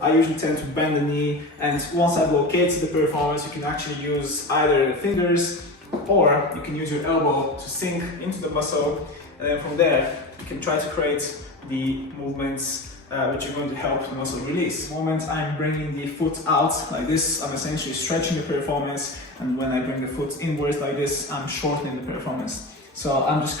I usually tend to bend the knee, and once I've located the piriformis, you can actually use either fingers or you can use your elbow to sink into the muscle, and then from there you can try to create the movements which are going to help the muscle release. The moment I'm bringing the foot out like this, I'm essentially stretching the piriformis, and when I bring the foot inwards like this, I'm shortening the piriformis. So I'm just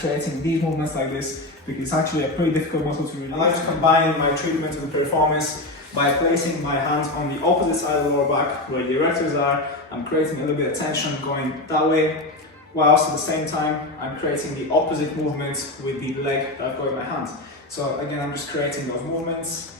creating these movements like this because it's actually a pretty difficult muscle to release. I like to combine my treatment of the piriformis by placing my hands on the opposite side of the lower back where the erectors are. I'm creating a little bit of tension going that way, whilst at the same time I'm creating the opposite movement with the leg that I've got in my hand. So again, I'm just creating those movements,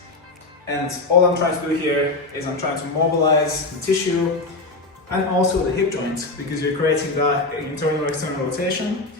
and all I'm trying to do here is I'm trying to mobilize the tissue and also the hip joint, because you're creating that internal external rotation,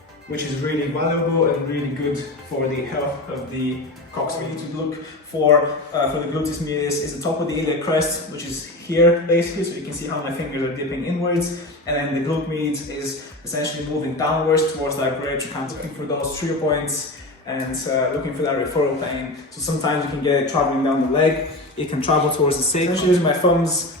which is really valuable and really good for the health of the coccyx. What we need to look for the gluteus medius is the top of the iliac crest, which is here basically, so you can see how my fingers are dipping inwards, and then the glute medius is essentially moving downwards towards that great trochanter. Looking for those trigger points and looking for that referral plane. So sometimes you can get it traveling down the leg, it can travel towards the sacrum. Using my thumbs,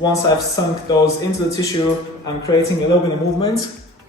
once I've sunk those into the tissue, I'm creating a little bit of movement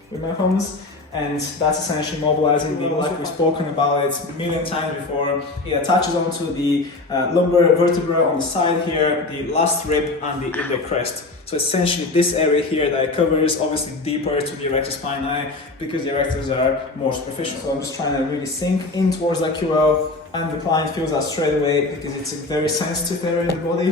with my thumbs, and that's essentially mobilizing the muscle. We've spoken about it a million times before. It attaches onto the lumbar vertebra on the side here, the last rib, and the iliac crest. So essentially this area here that it covers, obviously deeper to the erector spinae because the erectors are more superficial. So I'm just trying to really sink in towards that QL, and the client feels that straight away because it's a very sensitive area in the body,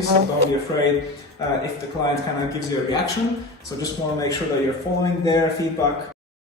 so don't be afraid if the client kind of gives you a reaction. So just want to make sure that you're following their feedback.